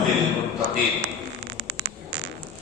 للمتقين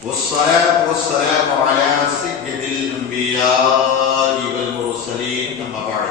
والصلاة والسلام على سيد الأنبياء والمرسلين أما بعد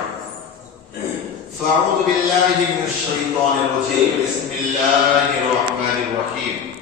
فأعوذ بالله من الشيطان الرجيم بسم الله الرحمن الرحيم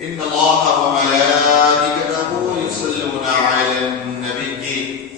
إن الله وملائكته يصلون على النبي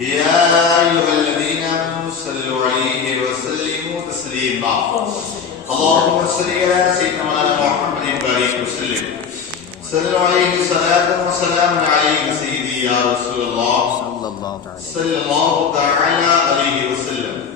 يا أيها الذين آمنوا صلوا عليه وسلموا تسليما اللهم صل على سيدنا محمد وبارك وسلم صلوا عليه صلاة وسلام عليك سيدي يا رسول الله صلى الله تعالى عليه وسلم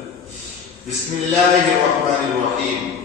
بسم الله الرحمن الرحيم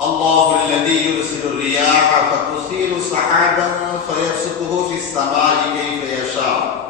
الله الذي يرسل الرياح فتثير سحابا فيبسطه في السماء كيف يشاء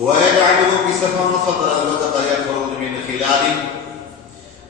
ويجعله كسفا فترى الودق يخرج من خلاله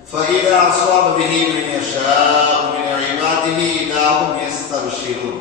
فإذا أصاب به من يشاء من عباده إذا هم يستبشرون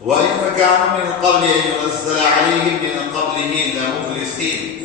وإن كانوا من قبل أن ينزل عليهم من قبله لمبلسين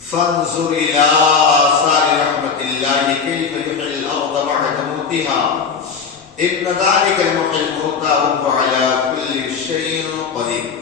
فانظر إلى آثار رحمة الله كيف يحيي الأرض بعد موتها إن ذلك لمحيي الموتى وهو على كل شيء قدير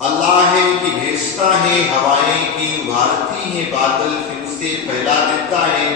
اللہ ہے کہ بھیجتا ہے ہوائیں کی ابھارتی ہیں بادل پھر اسے پھیلا دیتا ہے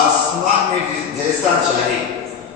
آسمان میں جیسا چاہے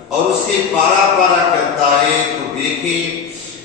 اور اسے پارا پارا کرتا ہے تو دیکھے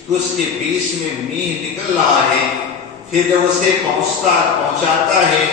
کہ اس کے بیچ میں میہ نکل رہا ہے پھر جب اسے پہنچاتا ہے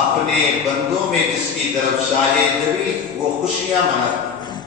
اپنے بندوں میں جس کی طرف چاہے جبھی وہ خوشیاں مناتا ہے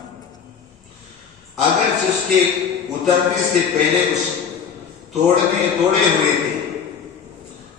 اگرچہ اس کے اترنے سے پہلے اس توڑے ہوئے تھے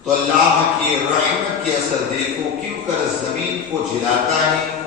تو اللہ کی رحمت کے اثر دیکھو کیوں کر زمین کو جلاتا ہے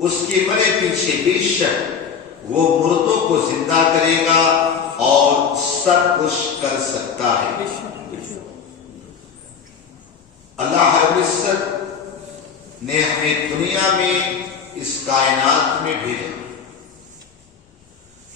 اس کے مرے پیچھے بے شک وہ مردوں کو زندہ کرے گا اور سب کچھ کر سکتا ہے اللہ رب العزت نے ہمیں دنیا میں اس کائنات میں بھیجا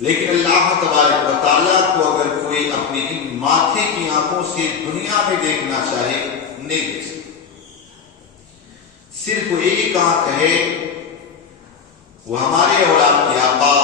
لیکن اللہ تبارک و تعالیٰ کو اگر کوئی اپنی ان ماتھے کی آنکھوں سے دنیا میں دیکھنا چاہے نہیں دیکھ سکتا صرف ایک آنکھ ہے وہ ہمارے اولاد کے آقا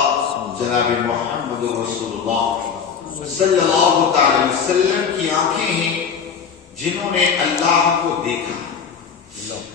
جناب محمد رسول اللہ صلی اللہ تعالی وسلم کی آنکھیں ہیں جنہوں نے اللہ کو دیکھا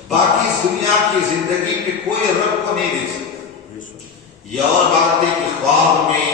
باقی دنیا کی زندگی میں کوئی رب کو نہیں دیکھ سکتا یہ اور بات ہے کہ خواب میں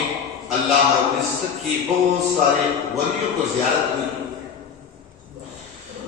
اللہ رب العزت کی بہت سارے ولیوں کو زیارت ہوئی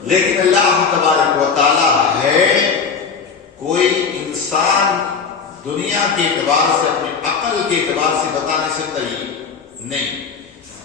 لیکن اللہ تبارک و تعالی ہے کوئی انسان دنیا کے اعتبار سے اپنے عقل کے اعتبار سے بتا نہیں سکتا یہ نہیں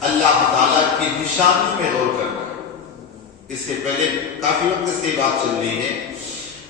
اللہ تعالی کی نشانیوں میں غور کرنا اس سے پہلے کافی وقت سے بات چل رہی ہے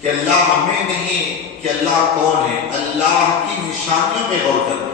کہ اللہ ہمیں نہیں کہ اللہ کون ہے اللہ کی نشانیوں میں غور کرنا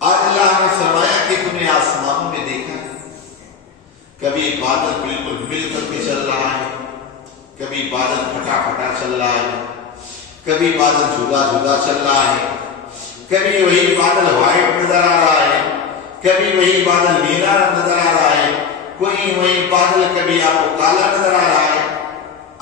آج اللہ نے فرمایا کہ تم نے آسمانوں میں دیکھا ہے کبھی بادل بالکل مل کر کے چل رہا ہے کبھی بادل پھٹا پھٹا چل رہا ہے کبھی بادل جدا جدا چل رہا ہے کبھی وہی بادل وائٹ نظر آ رہا ہے کبھی وہی بادل نیلا نظر آ رہا ہے کوئی وہی بادل کبھی آپ کو کالا نظر آ رہا ہے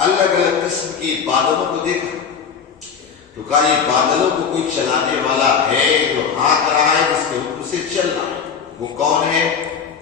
الگ الگ قسم کی بادلوں کو دیکھا تو کہا یہ بادلوں کو کوئی چلانے والا ہے جو ہاتھ رہا ہے جس کے حکم سے چل رہا ہے وہ کون ہے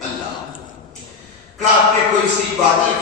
اللہ کہا آپ نے کوئی اسی بادل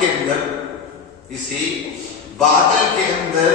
کے اندر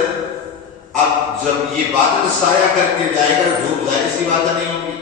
اب جب یہ بادل سایہ کر کے جائے گا دھوپ ظاہر سی بادل نہیں ہوگی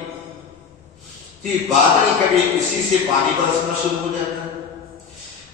کہ بادل کبھی اسی سے پانی برسنا شروع ہو جاتا ہے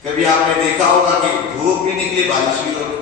کبھی آپ نے دیکھا ہوگا کہ دھوپ بھی نکلی بارش بھی ہوگی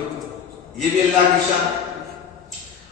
یہ بھی اللہ کی شان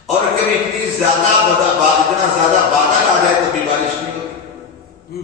اور کبھی اتنا زیادہ بادل آ جائے تو بھی بارش نہیں ہوتی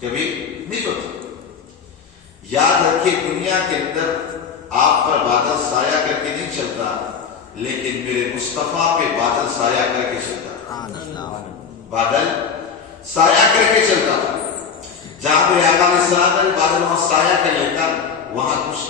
کبھی نہیں ہوتی یاد رکھیے دنیا کے اندر آپ پر بادل سایہ کر کے نہیں چلتا لیکن میرے مصطفیٰ پہ بادل سایہ کر کے چلتا بادل سایہ کر کے چلتا جہاں پہ آقا علیہ السلام نے بادل وہاں سایہ کر لیتا وہاں کچھ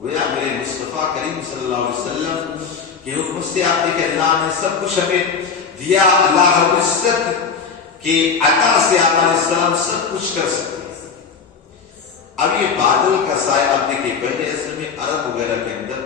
گویا میرے مصطفیٰ کریم صلی اللہ علیہ وسلم کے حکم سے آپ دیکھیں اللہ نے سب کچھ ہمیں دیا اللہ رب العزت کی عطا سے آقا علیہ السلام سب کچھ کر سکتے اب یہ بادل کا سایہ آپ دیکھیں پہلے اصل میں عرب وغیرہ کے اندر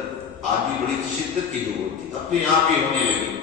آدمی بڑی شدت کی دھوپ ہوتی اب تو یہاں بھی ہونے لگی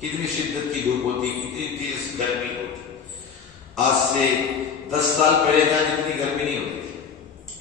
کتنی شدت کی دھوپ ہوتی، کتنی تیز گرمی ہوتی. آج سے 10 سال پہلے جہاں اتنی گرمی نہیں ہوتی تھی،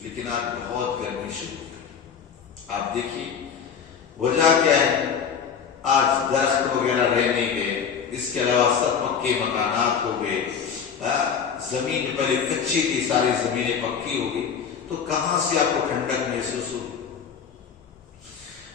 لیکن آج بہت گرمی شروع ہے. آپ دیکھیے وجہ کیا ہے؟ آج درخت وغیرہ رہ نہیں گئے، اس کے علاوہ سب پکے مکانات ہو گئے. زمین پہلے کچی تھی، ساری زمینیں پکی ہو گئی، تو کہاں سے آپ کو ٹھنڈک محسوس ہوگی؟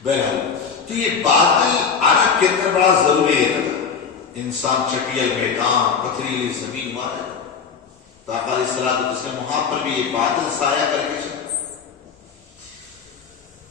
بہرحال تو یہ بادل عرب کے اندر بڑا ضروری ہے. انسان چٹیل میدان، پتھریلی زمین والا تو آقا علیہ الصلوۃ والسلام وہاں پر بھی یہ بادل سایہ کر کے چلے.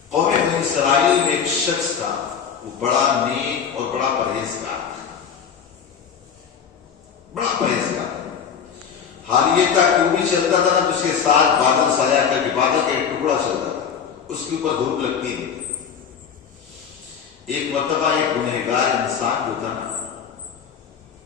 قوم بنی اسرائیل میں ایک شخص تھا، وہ بڑا نیک اور بڑا پرہیزگار تھا، بڑا پرہیزگار. حال یہ تھا کہ وہ بھی چلتا تھا نا، تو اس کے ساتھ بادل سایہ کر کے بادل کا ایک ٹکڑا چلتا تھا، اس کے اوپر دھوپ لگتی نہیں. ایک مرتبہ ایک گنہگار انسان جو تھا نا،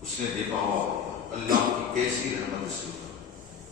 اس نے دیکھا ہوا اللہ کی کیسی رحمت اس کے اوپر،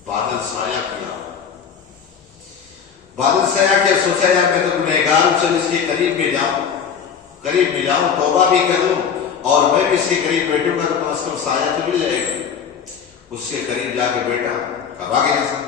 بادل سایہ کیا. بادل سایہ کیا، سوچا یار میں تو گنہگار ہوں، چل اس کے قریب میں جاؤں، توبہ بھی کروں اور میں بھی اس کے قریب بیٹھوں گا تو کم از کم سایہ تو مل جائے گا. اس کے قریب جا کے بیٹھا، کہا گیا سا،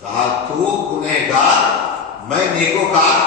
کہا تو گنہگار میں نیکوکار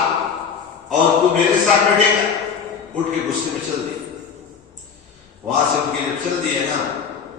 اور تو میرے ساتھ بیٹھے گا. اٹھ کے غصے میں چل دیا. وہاں سے ان کے جب چل دیا نا،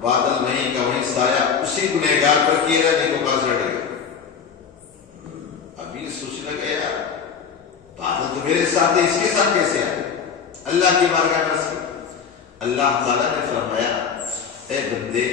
بادل وہیں کا وہیں سایہ اسی گنہگار پر کیے رہا، نیکوکار سے ہٹ گیا. اب یہ سوچنے لگا یار بادل تو میرے ساتھ ہے، اس کے ساتھ کیسے آئے؟ اللہ کی بارگاہ میں رس. اللہ تعالیٰ نے فرمایا اے بندے،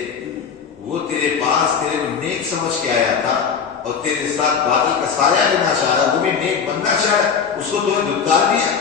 وہ تیرے پاس تیرے کو نیک سمجھ کے آیا تھا اور تیرے ساتھ بادل کا سایہ لینا چاہ رہا، وہ بھی نیک بننا چاہ رہا، اس کو تو نے دھتکار دیا.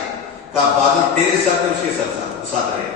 کہا بادل تیرے ساتھ ہے، اس کے ساتھ رہے.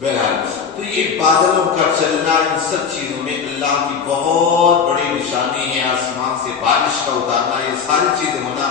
بہرحال تو یہ بادلوں کا چلنا، ان سب چیزوں میں اللہ کی بہت بڑی نشانی ہے. آسمان سے بارش کا اتارنا، یہ ساری چیزیں ہونا.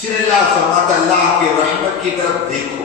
پھر اللہ فرماتا اللہ کی رحمت کی طرف دیکھو.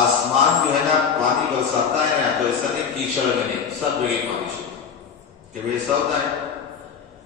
آسمان جو ہے نا پانی برساتا ہے نا، تو ایسا نہیں کیچڑ میں نہیں، سب جگہ بارش ہوتی ہے. کہ ایسا ہوتا ہے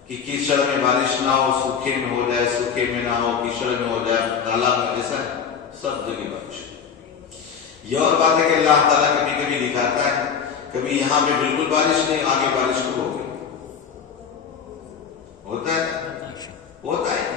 کہ کیچڑ میں بارش نہ ہو، سوکھے میں ہو جائے، سوکھے میں نہ ہو، کیچڑ میں ہو جائے، تالاب میں، ایسا ہے سب جگہ بارش ہوتی ہے. یہ اور بات ہے کہ اللہ تعالیٰ کبھی کبھی دکھاتا ہے، کبھی یہاں پہ بالکل بارش نہیں، آگے بارش کو ہو گئی. ہوتا ہے.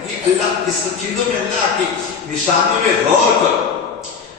یہ اللہ کی سب چیزوں میں اللہ کی نشانیوں میں غور کرو.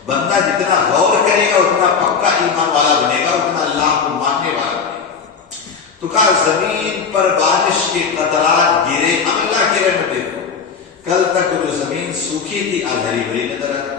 بندہ جتنا غور کرے گا اتنا پکا ایمان والا بنے گا، اتنا اللہ کو ماننے والا بنے گا. تو کہا زمین پر بارش کے قطرات گرے، اب اللہ کی رحمت دیکھو. کل تک جو زمین سوکھی تھی آج ہری بھری نظر آ رہی.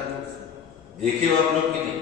دیکھے وہ آپ لوگ کی نہیں؟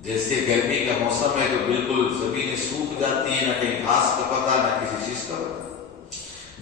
جیسے گرمی کا موسم ہے تو بالکل زمینیں سوکھ جاتی ہیں، نہ کہیں گھاس کا پتہ نہ کسی چیز کا پتہ.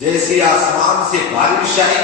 جیسے آسمان سے بارش آئی،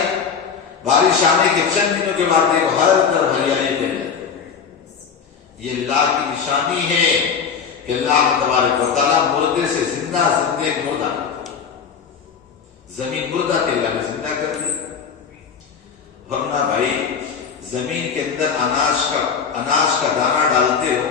بارش آنے کے چند دنوں کے بعد دیکھو ہر طرف ہریالی پھیل جاتی. یہ اللہ کی نشانی ہے کہ اللہ تبارک و تعالیٰ مردے سے زندہ مردہ، زمین مردہ تھی اللہ نے زندہ کر دی. ورنہ بھائی زمین کے اندر اناج کا دانہ ڈالتے ہو،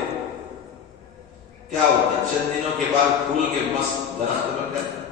کیا ہوتا ہے؟ چند دنوں کے بعد پھول کے مست درخت بن جاتا ہے.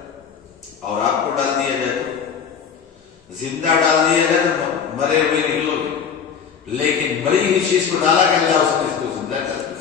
اور آپ کو ڈال دیا جائے تو زندہ ڈال دیا جائے تو مرے ہوئے نکلو گے، لیکن مری ہوئی چیز کو ڈالا کہ اللہ اس نے اس کو زندہ کر دیا.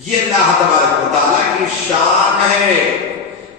یہ اللہ تبارک و تعالیٰ کی شان ہے.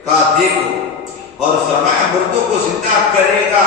کہا دیکھو، اور فرمایا مردوں کو زندہ کرے گا.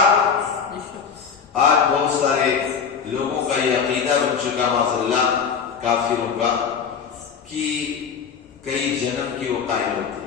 آج بہت سارے لوگوں کا یہ عقیدہ بن چکا معاذ اللہ کافروں کا کہ کئی جنم کی وہ قائل ہوتے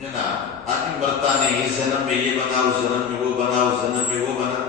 ہیں نا. آدمی مرتا نہیں، اس جنم میں یہ بنا، اس جنم میں وہ بنا، اس جنم میں وہ بنا.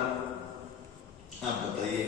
آپ بتائیے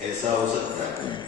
ایسا ہو سکتا ہے؟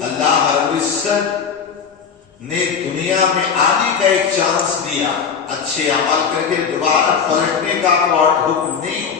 اللہ رب العزت نے دنیا میں آنے کا ایک چانس دیا، اچھے عمل کر کے دوبارہ پلٹنے کا حکم نہیں ہو.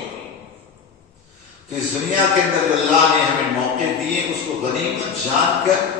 تو اس دنیا کے اندر جو اللہ نے ہمیں موقع دیے اس کو غنیمت جان کر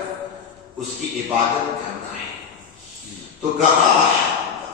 اس کی عبادت کرنا ہے. تو کہا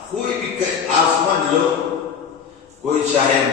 کوئی بھی آسمان لو، کوئی چاہے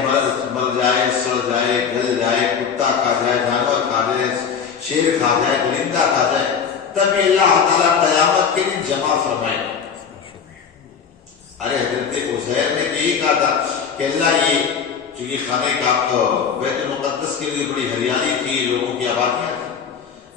مر جائے، سڑ جائے، گل جائے، کتا کھا جائے، جانور کھا جائے، شیر کھا جائے، درندہ کھا جائے، تب اللہ تعالیٰ قیامت کے دن جمع فرمائے. ارے حضرت عزیر نے یہی کہا تھا کہ اللہ یہ چونکہ خانے کا بیت المقدس کے لیے بڑی ہریالی تھی، لوگوں کی آبادیاں تھی،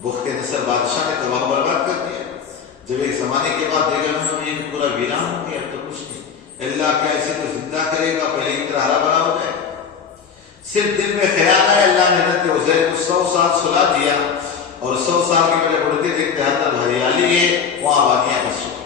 بخت نصر بادشاہ نے تباہ و برباد کر دیا. جب ایک زمانے کے بعد دیکھا یہ پورا ویران ہو گیا تو کچھ نہیں. اللہ کیا اسے تو زندہ کرے گا، پہلے کی طرح ہرا بھرا ہو جائے. صرف دل میں خیال آیا، اللہ نے حضرت عزیر کو 100 سال سلا دیا اور 100 سال کے پہلے بڑھتے دیکھتے ہر طرف ہریالی ہے، وہاں آبادیاں بس چکی.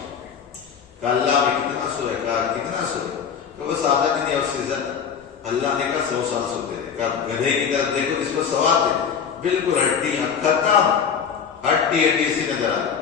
کہا اللہ میں کتنا سوئے؟ کہا کتنا سوئے؟ کہ بس آدھا دن یا اس سے زیادہ. اللہ نے کہا 100 سال سوتے رہے. کہا گدھے کی طرف دیکھو جس پر سوار تھے، بالکل ہڈیاں ختم، ہڈی سی نظر آ رہی،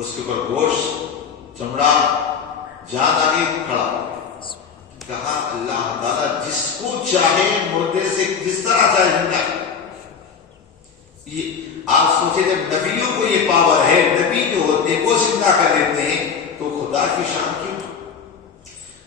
اس کے اوپر گوشت، چمڑا، جان آگے کھڑا. کہا اللہ تعالیٰ جس کو چاہے مردے سے جس طرح چاہے زندہ. یہ آپ سوچے جب نبیوں کو یہ پاور ہے، نبی جو ہوتے ہیں وہ زندہ کر دیتے ہیں، تو خدا کی شان کیوں؟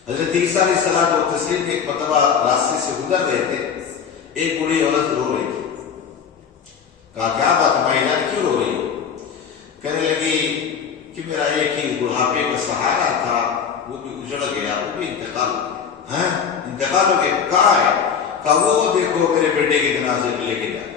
حضرت عیسیٰ علیہ الصلوۃ والتسلیم ایک مرتبہ راستے سے گزر رہے تھے، ایک بوڑھی عورت رو رہی تھی. کہا کیا بات ہماری جان کیوں رو رہی ہو؟ کہنے لگی کہ میرا ایک ہی بڑھاپے کا سہارا تھا، وہ بھی اجڑ گیا، وہ بھی انتقال ہو گیا. انتقال ہو گیا؟ کہاں ہے؟ کہا وہ دیکھو میرے بیٹے کے جنازے کو لے کے جائے.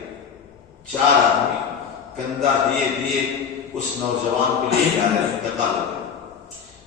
4 آدمی کندھا دیے دیے اس نوجوان کو لے جا رہے، انتقال ہو گیا.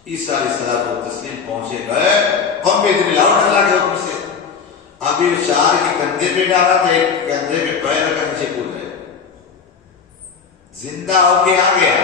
عیسیٰ علیہ الصلوۃ والتسلیم پہنچے، گئے قوم پہ اتنی لاؤ ڈالا کے حکم سے. ابھی 4 کے کندھے پہ ڈالا تھا، ایک کندھے پہ پیر رکھا، نیچے کود گئے، زندہ ہو کے آ گیا.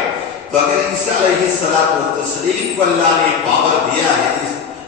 تو اگر عیسیٰ علیہ الصلوۃ والتسلیم کو اللہ نے پاور دیا ہے،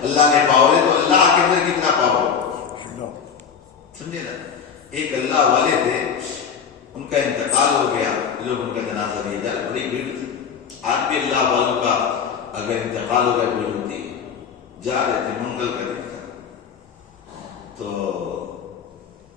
اللہ نے پاور ہے، تو اللہ کے اندر کتنا پاور ہو. سمجھے نا؟ ایک اللہ والے تھے، ان کا انتقال ہو گیا، لوگ ان کا جنازہ لے جا رہے، بڑی بھیڑ تھی. آج بھی اللہ والوں کا اگر انتقال ہو گیا بھیڑ ہوتی ہے. جا رہے تھے منگل کرنے کا، تو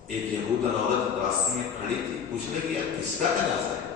ایک یہودن عورت راستے میں کھڑی تھی، پوچھنے کی کس کا جنازہ ہے؟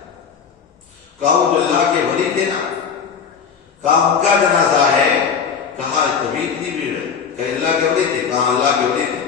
کہا وہ جو اللہ کے ولی تھے نا، کہا ان کا جنازہ ہے. کہا تبھی اتنی بھیڑ ہے؟ کہ اللہ کے ولی تھے؟ کہا اللہ کے ولی تھے.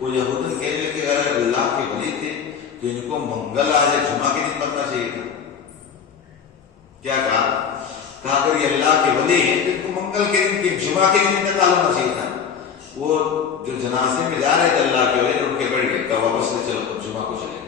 وہ یہودن کہنے لگے اگر اللہ کے ولی تھے تو ان کو منگل آج جمعہ کے دن پڑھنا چاہیے تھا. کیا کہا؟ کہا اگر یہ اللہ کے ولی ہیں تو ان کو منگل کے دن، جمعہ کے دن انتقال ہونا چاہیے تھا. وہ جو جنازے میں جا رہے تھے اللہ کے ولی، ان کے بیٹھ گئے. کہا واپس لے چلو، جمعہ کو چلے.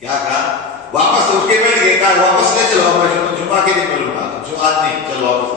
کیا کہا؟ واپس اٹھ کے بیٹھ گئے. کہا واپس لے چلو، جمعہ کے دن ملوں گا، جو آج نہیں، چلو واپس.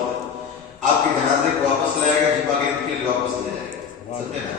آپ کے جنازے کو واپس لائے گا، جمعہ کے دن کے لیے واپس لے جائے گا. سمجھے نا؟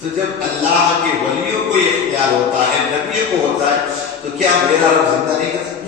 تو جب اللہ کے ولیوں کو یہ اختیار ہوتا ہے، نبیوں کو ہوتا ہے، تو کیا میرا رب زندہ نہیں کر سکتا؟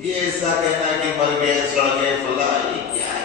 یہ ایسا کہنا ہے کہ مر گئے، سڑ گئے، فلاں، یہ کیا ہے؟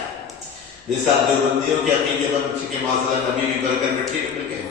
جیسا دیوبندیوں کے عقیدے بن چکے، معاذ نبی بھی بر کر مٹی میں مل گئے.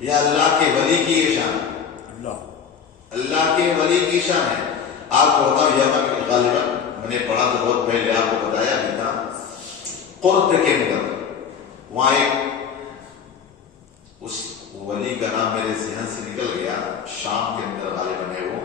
یا اللہ کے ولی کی یہ شان، اللہ کے ولی کی شان ہے. آپ کو بتاؤ، یمن غالباً میں نے پڑھا تو بہت پہلے، آپ کو بتایا بھی تھا، قرط کے اندر وہاں ایک، اس ولی کا نام میرے ذہن سے نکل گیا، شام کے اندر غالباً ہے وہ.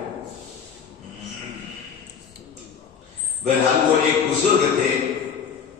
بہرحال وہ ایک بزرگ تھے،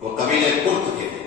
وہ قبیلہ قرط کے تھے.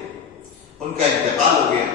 ان کا انتقال ہو گیا.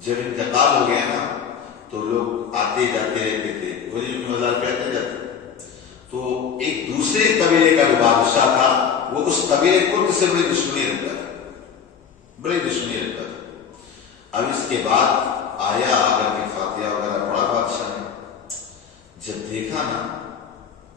جب انتقال ہو گیا نا تو لوگ آتے جاتے رہتے تھے، ولی کے مزار پہ آتے جاتے. تو ایک دوسرے قبیلے کا جو بادشاہ تھا، وہ اس قبیلے قرط سے بڑی دشمنی رکھتا تھا، بڑی دشمنی رکھتا تھا. اب اس کے بعد آیا آگر کے فاتحہ وغیرہ پڑھا بادشاہ نے. جب دیکھا نا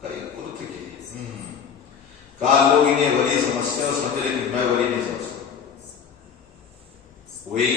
کئی قرط کے، کہا لوگ انہیں ولی سمجھتے ہیں اور سمجھے، لیکن میں ولی نہیں سمجھتا. وہی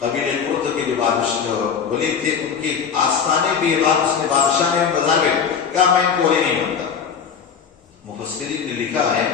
قبیلے قرط کے جو بادشاہ ولی تھے، ان کے آستانے بھی یہ بات اس نے بادشاہ نے بازار میں کہا میں ان کو ولی نہیں مانتا. مفسرین نے لکھا ہے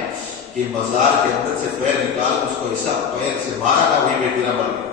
کہ مزار کے اندر سے پیر نکال اس کو ایسا پیر سے مارا نا، وہیں پہ گرا مر گیا،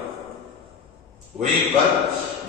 وہیں پر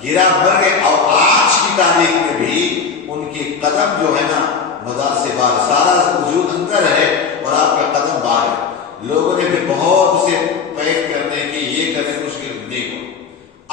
گرا مر گئے. اور آج کی تاریخ میں بھی ان کی قدم جو ہے نا مزار سے باہر، سارا وجود اندر ہے اور آپ کا قدم باہر ہے. لوگوں نے بھی بہت اسے پیک کرنے کی، یہ کرنے کی مشکل نہیں ہو.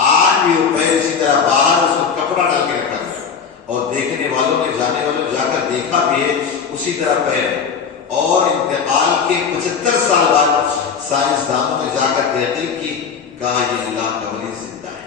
آج بھی وہ پیر اسی طرح باہر، اس کو کپڑا ڈال کے رکھا گیا، اور دیکھنے والوں نے، جانے والوں نے جا کر دیکھا بھی ہے، اسی طرح پیر ہے. اور انتقال کے 75 سال بعد سائنسدانوں نے جا کر تحقیق کی، کہا یہ اللہ کا ولی زندہ ہے.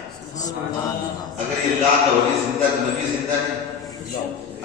اگر یہ اللہ کا ولی زندہ تو نبی زندہ نہیں.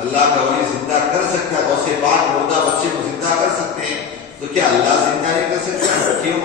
اللہ کا ولی زندہ کر سکتا ہے، غوث پاک مردہ بچے کو زندہ کر سکتے ہیں، تو کیا اللہ زندہ نہیں کر سکتا؟ کیوں؟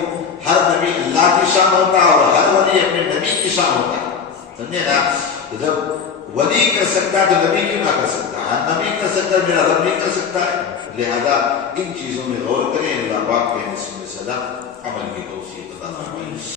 ہر نبی اللہ کی شان ہوتا ہے اور ہر ولی اپنے نبی کی شان ہوتا ہے. سمجھے نا؟ تو جب ولی کر سکتا ہے تو نبی کیوں نہ کر سکتا ہے؟ نبی کر سکتا ہے، میرا رب نہیں کر سکتا ہے؟ لہذا ان چیزوں میں غور کریں، اللہ پاک کے نسل میں صدا عمل کی توفیق عطا فرمائے۔